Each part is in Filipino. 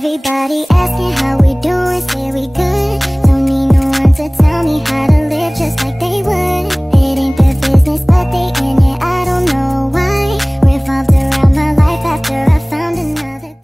Everybody asking how we doing, say we good. Don't need no one to tell me how to live just like they would. It ain't their business, but they in it, I don't know why. Revolved around my life after I found another.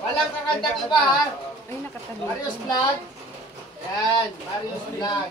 Walang kakanta ka ba, ha? Ay, nakatabi. Marius Vlog. Ayan, Marius Vlog.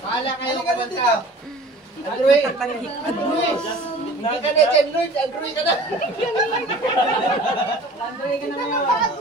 Bahala kayo kumanta. Androy. Androy. Hindi ka na dyan, Lord. Androy ka na. Androy ka na ngayon.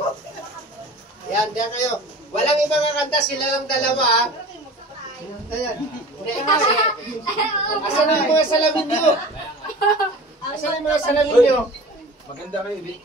Ayan, diyan kayo. Walang ibang kakanta, sila lang dalawa, ha? Ayan. Hindi kasi. Asan yung mga salamin nyo? Asan yung mga salamin nyo? Maganda kayo, Vic.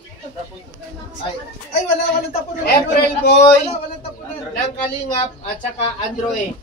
Ay, walang tapunan. April Boy, ng Kalingap, at saka Androy.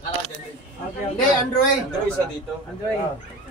Hindi, Androy. Androy sa dito. Androy.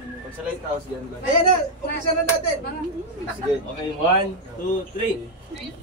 Pag sa lighthouse yan ba? Ayan na, umpisa na natin. Sige. Okay, 1, 2, 3.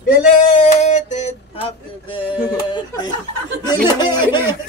Belated happy birthday. Belated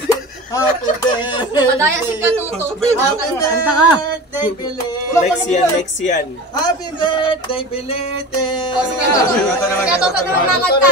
happy birthday. Madaya si Katuto. Happy birthday, belated. Next yan. Happy birthday, belated. O, sige, Toto. Sige, Toto naman nakanta.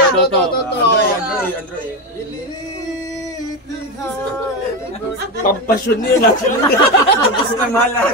Androy. Pampasyon niya na. Gusto na mahala.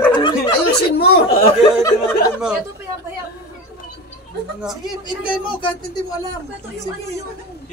Ayusin mo. Ito, pinapahiyak mo. Sige, ingay mo kahit hindi mo alam.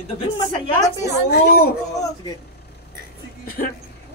Yung masaya. Oo. Sige.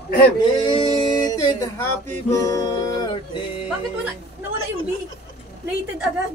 Belated happy birthday. Bakit nawala yung B? Lated agad.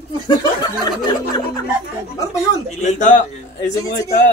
Ano ba yun? Ito. Isa mo ito.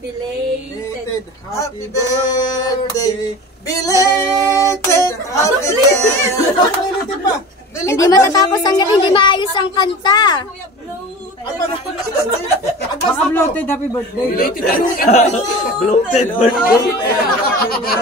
Belated. Happy birthday. Belated happy birthday. Belated pa. Hindi matatapos hanggang hindi maayos ang kanta. Kuya Bloat. Baka bloated, happy birthday. Bloated birthday.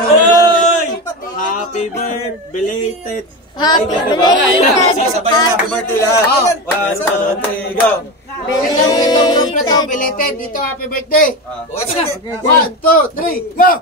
Oy! Happy birthday. Belated. Happy belated. Sabay na happy birthday lahat. 1, 2, 3, go. Belated. Dito happy birthday. 1, 2, 3, go.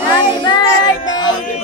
Happy birthday.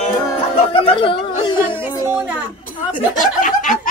Kiss muna.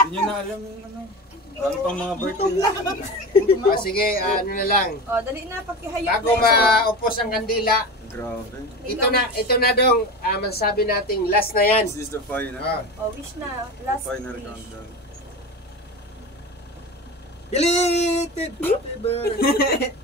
Hindi nyo na alam yung ano. Ano pang mga birthday. Sige, ano na lang. O, dali na, pagkihayok Bago maupos ang kandila, Grabe. ito na dong masasabi nating last na yan. This is the final. O, wish na. Last Final wish. countdown. Belated happy birthday.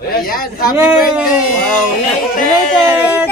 Ayan, happy birthday. Wow. Belated.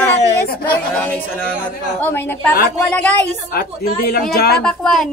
Happiest birthday. Maraming salamat po. Oh, may nagpapakwa na guys. At hindi lang May dyan. nagpapakwan.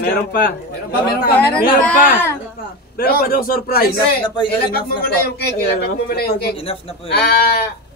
Meron pa. Meron Meron pa. pa. Meron pa dong surprise. Siyempre, ilapag mo muna yung cake. Ilapag mo muna yung cake. Enough na po yun.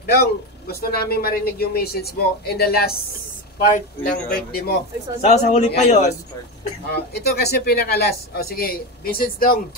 Dong, gusto namin marinig yung message mo in the last part ng birthday mo. Sa huli pa yun. Ito kasi pinakalas. Sige, message dong.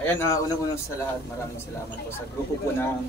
Ayan, unang-unang sa lahat, maraming salamat po sa grupo po ng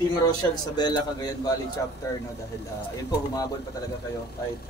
Team Rochelle Sabela Cagayan Valley Chapter, no, dahil ayun po, humabol pa talaga kayo kahit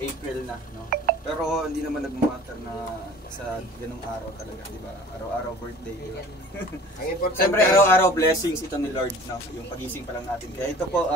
April na, no. Pero hindi naman nag-matter na sa ganung araw talaga, diba? Araw-araw birthday, diba? Ang importante. Siyempre, araw-araw blessings ito ni Lord, no? Yung pagising pa lang natin. Kaya ito po,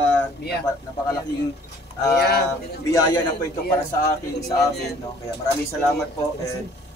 napakalaking biyaya na po ito para sa akin, sa amin, no? Kaya maraming salamat po.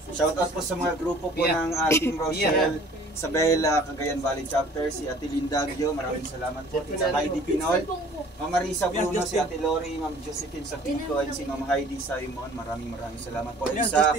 Shoutout po sa mga grupo po ng Team Rochelle Sabela Cagayan Valley Chapter, si Ate Linda Gyo, maraming salamat po. Si Heidi Pinol, Ma'am Marisa Bruno, si Ate Lori, Ma'am Josephine Sapico, and si Ma'am Heidi Simon, maraming salamat po. And sa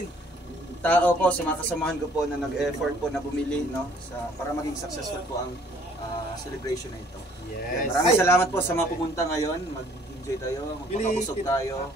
tao po, sa mga kasamahan ko po na nag-effort po na bumili, no, para maging successful po ang celebration na ito. Yes. Maraming salamat po sa mga pumunta ngayon. Mag-enjoy tayo, magpapabusog tayo.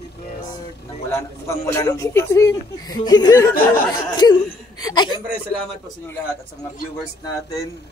Mukhang wala nang bukas. Siyempre, salamat po sa inyong lahat at sa mga viewers natin.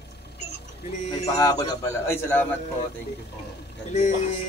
May pahabol na pala. Ay, salamat po. Thank you po.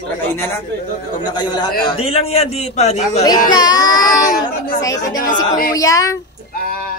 Kain na na. Gutom na kayong lahat. Di lang yan, di pa. Wait lang. Excited naman si Kuya.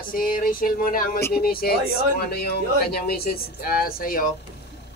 Si Rachel muna ang mag-message kung ano yung kanyang message sa iyo.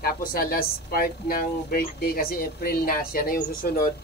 Tapos sa last part ng birthday, kasi April na, siya na yung susunod.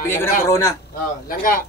Bigay ko ng corona. Langga.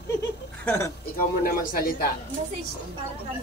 Ikaw muna magsalita. Message para kami.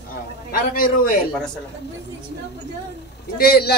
Para kay Ruel. Para sa lahat. Message na ako dyan. Hindi,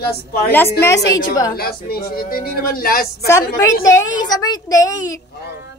last part. Last message ba? Last message. Ito hindi naman last. Sa birthday! Sa birthday! birthday!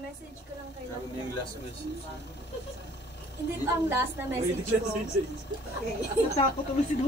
Message ko lang kay Sabi mo yung last message. Hindi pa ang last na message ko.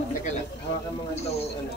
Teka lang, hawakan mo nga itong ano.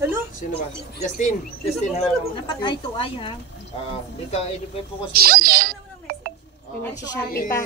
Hello? Sino ba? Justin, hawakan mo. Dapat eye to eye ha. Dito, may focus mo. Ano naman ang message? Nag-Shopee pa.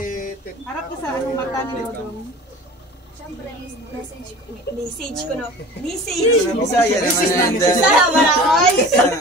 Harap ka sa anong mata ni Dodong. Siyempre, message ko no. Message! Bisaya naman. Sana malakoy!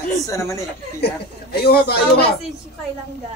Isa naman eh. Ayuha ba, Ang ayuha. message ko kay Langga,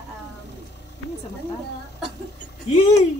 Sa mata. Langga,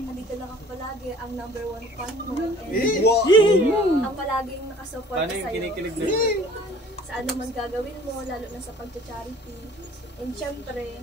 nandito lang ako palagi, ang number 1 fan mo. And ang palaging nakasupport sa'yo. Sa ano man gagawin mo, lalo na sa pag-charity. And syempre,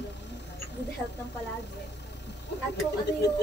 good health ng palagi. At kung ano yung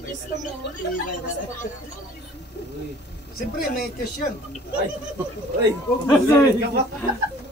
gusto mo, nakasupport ka. Siyempre, may question.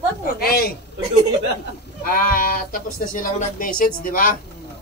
Wag mo. Okay. Tapos na silang nag-message, di ba?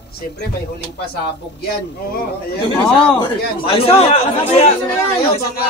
Siyempre, may huling pasabog yan. Oo. Pasabog yan. Kayo, baka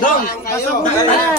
Dong,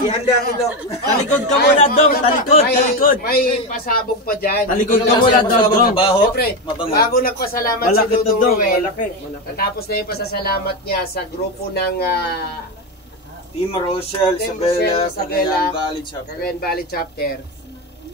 Ihanda ang ilo. talikod ka muna, Dong. Talikod. May pasabog pa dyan. Talikod ka muna, Dong. Siyempre, Mabango. bago nagpasalamat si Malaki to, Dudong Dong. Ruel, Malaki. natapos na yung pasasalamat niya sa grupo ng Team Rochelle, Team Isabela, Rochelle, Isabela, Cagayan Valley Chapter. Cagayan Valley Chapter.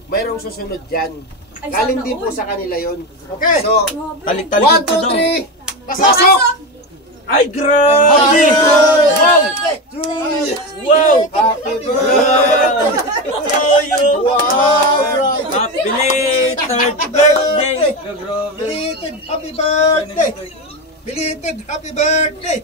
Mayroong susunod dyan. Ay, Galing sana din po all. sa kanila yun. Okay. So, Talikod 1, ka, 2, Dong. 3, pasasok! Ay, grabe! Wow! Happy birthday! To you! Wow! Happy belated birthday! Belated happy birthday! Belated happy birthday!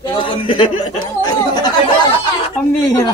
Pambihira.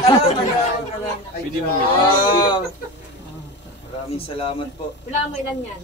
Wow! Maraming salamat po. Wala mo ilan yan?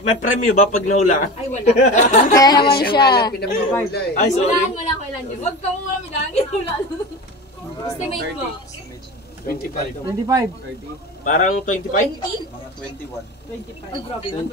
May premyo ba pag nahula? Ay, wala. Kaya naman siya. Pinapahula eh. Ay, sorry. Wala ko ilan yun. Huwag ka muna bilangin. Wala. Estimate mo. 25. Parang 25? 20? Mga 21. Ay, grabe na.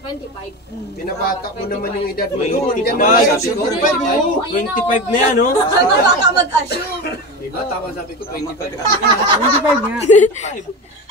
25. Pinabata mo naman yung edad mo. 25. Yan naman, Sabi ko, 25 25 na yan, no? Ano ba ka mag-assume? Diba? Tama sabi ko, 25 ka. 25 nga.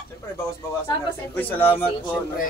Siyempre, bawas-bawasan Tapos natin. ito Uy, yung salamat message. po. Siyempre,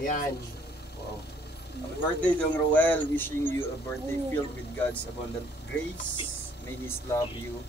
ayan. Wow. Happy birthday, Dong Roel. Wishing you a birthday filled with God's abundant grace. May His love you.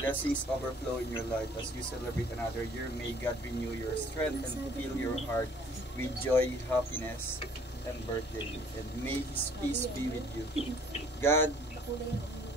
Blessings overflow in your life as you celebrate another year. May God renew your strength and fill your heart with joy, happiness, and birthday. And may His peace be with you. God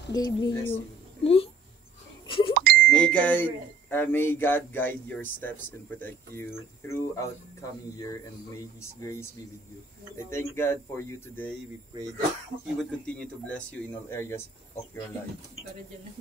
bless you. May God guide your steps and protect you throughout the coming year, and may His grace be with you. I thank God for you today. We pray that He would continue to bless you in all areas of your life.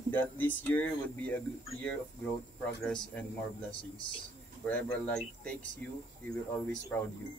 That this year would be a year of growth, progress, and more blessings. Wherever life takes you, He will always proud you.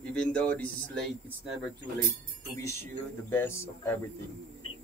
Even though this is late, it's never too late to wish you the best of everything.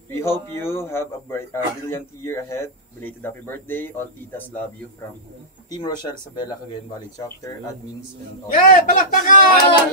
We hope you have a brilliant year ahead. Belated happy birthday. All titas love you from Team Rochelle, Isabela, Cagayan Valley Chapter, admins, and all. Yeah! Palakpakan!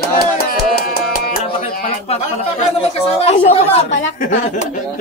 Palakpakan na magkasawa!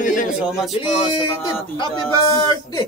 Thank you so much po sa mga titas. Happy birthday!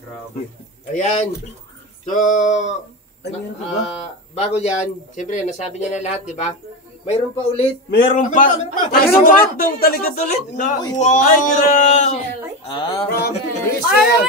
Grabe. Ayan. So, bago yan, siyempre, nasabi niya na lahat, di ba? Mayroon pa ulit. Meron pa! Ay, ulit, Dong! Talikod ulit! Wow! Ay, grabe! From Rachel.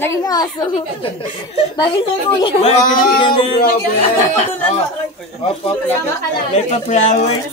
Naging aso. Bagay sa kuya. May pa-flowers.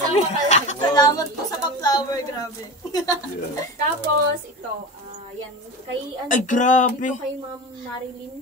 Salamat po sa pa-flower. Grabe. Tapos, ito. Yan. Kay, ano, Ay, grabe. Ito kay Ma'am Marilyn.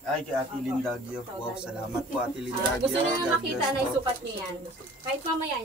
Ay, kay Ate Lindagyo. Wow, salamat po Ate Lindagyo. Gusto nyo na God makita bless na po. isukat niyo yan. Kahit mamaya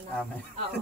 na. Amen. Oo.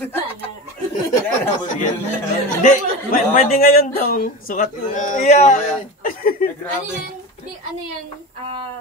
Hindi, pwede ngayon, Dong. Sukat mo. Yeah. Ano yan? Ano yan?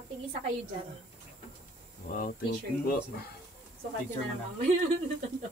Tigisa kayo dyan. Wow, thank you po. Sukat nyo na lang mamaya.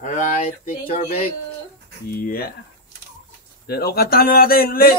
Alright, picture Thank back. you. Yeah. Then, kanta na natin ulit.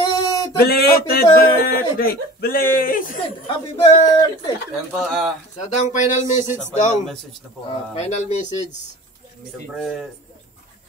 Belated birthday! Belated! Happy birthday! Yan po, So, dong, final message, sa final dong. message na po. Final message. Siyempre,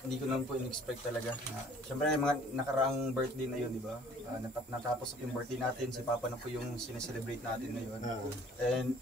hindi ko naman po in-expect talaga. Siyempre, mga nakaraang birthday na yun, di ba? Natapos yung birthday natin, si Papa na po yung sineselebrate natin ngayon. And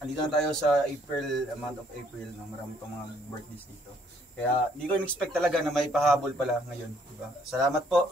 andito na tayo sa April, month of April, no? Marami pang mga birthdays dito. Kaya hindi ko in-expect talaga na may pahabol pala ngayon, di ba? Salamat po.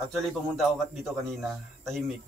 Actually, pumunta ako dito kanina, tahimik.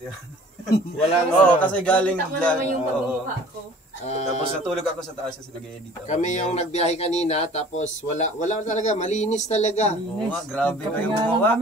Wala Oo, kasi galing Kita mo vlog. naman yung pagmumukha ko. Tapos natulog ako sa taas kasi nag-edit ako. Kami yung nagbiyahe kanina, tapos wala talaga, malinis talaga. Oo nga, grabe kayo gumawa.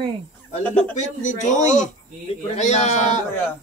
Ang lupit ni Joy. Kaya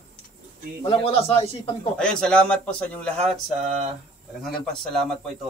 Wala sa isipan ko. Ayun, salamat po sa inyong lahat. Hanggang pasalamat po ito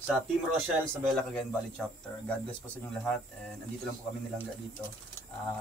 sa Team Rochelle sa Bella Cagayan Valley Chapter. God bless po sa inyong lahat. And andito lang po kami nilangga dito.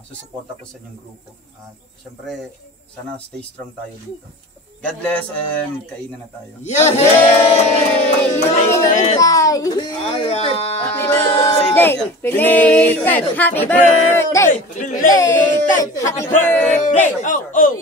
Susuporta po sa inyong grupo. At syempre, sana stay strong tayo dito. God bless and kainan na tayo. Yay! Belated! Belated! Happy birthday! Belated! Happy birthday! Oh!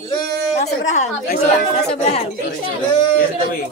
Nasobrahan. Nasobrahan. Yes, the way.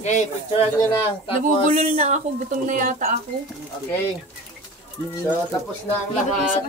Okay, picture nyo na. Nabubulol na ako, gutom na yata ako. Okay. So, tapos na ang lahat.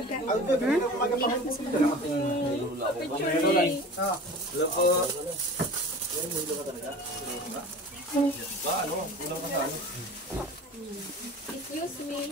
Excuse me.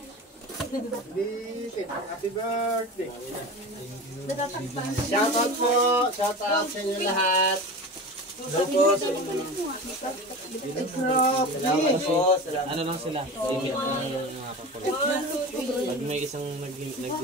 Happy birthday. Shoutout po. Shoutout sa inyo lahat. Hello po sa inyo. Ano lang sila? Limit lang yung mga kapatid. Pag may isang nag-disipon.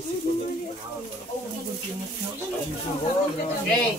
Okay.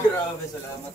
Grabe, salamat.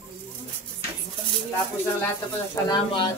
Tapos ang lahat na pasasalamat.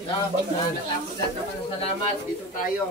Natapos lahat na pasasalamat. Dito tayo.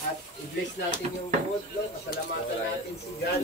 At i-bless natin yung food. Pasalamatan natin si God.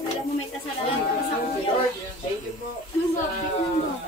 Alam mo may kasalanan sa Lord, thank you po sa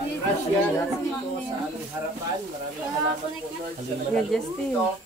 Russia dito sa aming harapan. Maraming salamat po Lord sa naglalaro dito.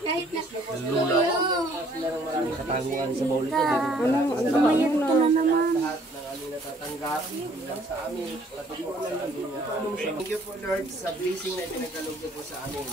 kahit na Sila ng maraming Katanguan sa bowl ito. mayroon na naman. lahat ng aming natatanggap hanggang sa amin. Patuloy na thank you po Lord sa blessing na pinagkaloob niyo po sa amin.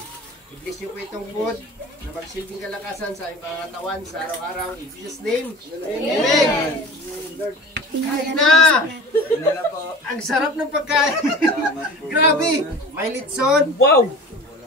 I-bless niyo po itong food na magsilbing kalakasan sa aming pangatawan sa araw-araw. In Jesus' name, Amen! Lord, kain na! Kainan na po. Ang sarap ng pagkain! Grabe! May litson, Wow!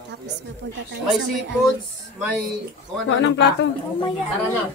Tapos mapunta tayo may sa seafoods, may... Kuha ng plato. Tara na!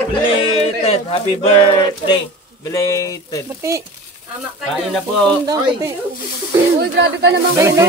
Belated! Happy birthday! Belated! Ama ka Kain na. na po! Uy, grabe ka naman kayo.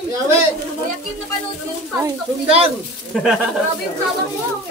Yawe! Kuya Kim, napanood ko yung pastok. Sundan! Grabe yung hawak mo.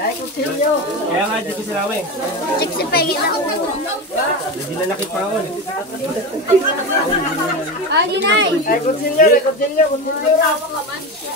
Kaya nga, di ko sinabi. Check si Peggy na ako. Hindi na nakipaon. Ah, Dinay!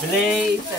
Belated!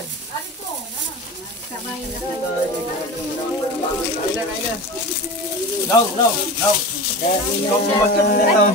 No! Ikaw po magkano nito.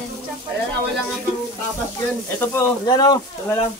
Kaya nga wala nga pang tapas yan. Ito po, yan o. Ito na lang.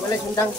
Wala sundang.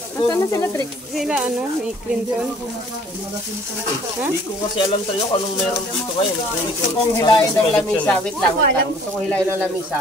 Hindi ko kasi alam tayo kung anong meron dito ngayon. Gusto kong hilain ng lamisa. Wait lang. Gusto kong hilain ng lamisa.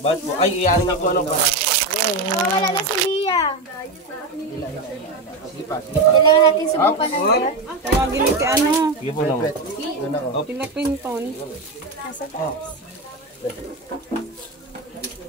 Bakit po? Ay, iyan na po ano pa. Oh, wala na si Lia. Kailangan natin subukan ng lahat. Tawagin mo kay ano, Sige po naman. Tila Clinton. Nasa taas.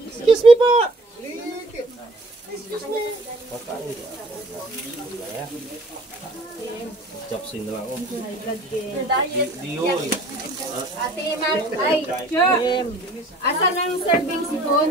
Excuse me po! Chopsin na lang ako. Di ko eh. Ate Mark, ay. Asan ang serving spoon?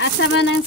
Asa ba ng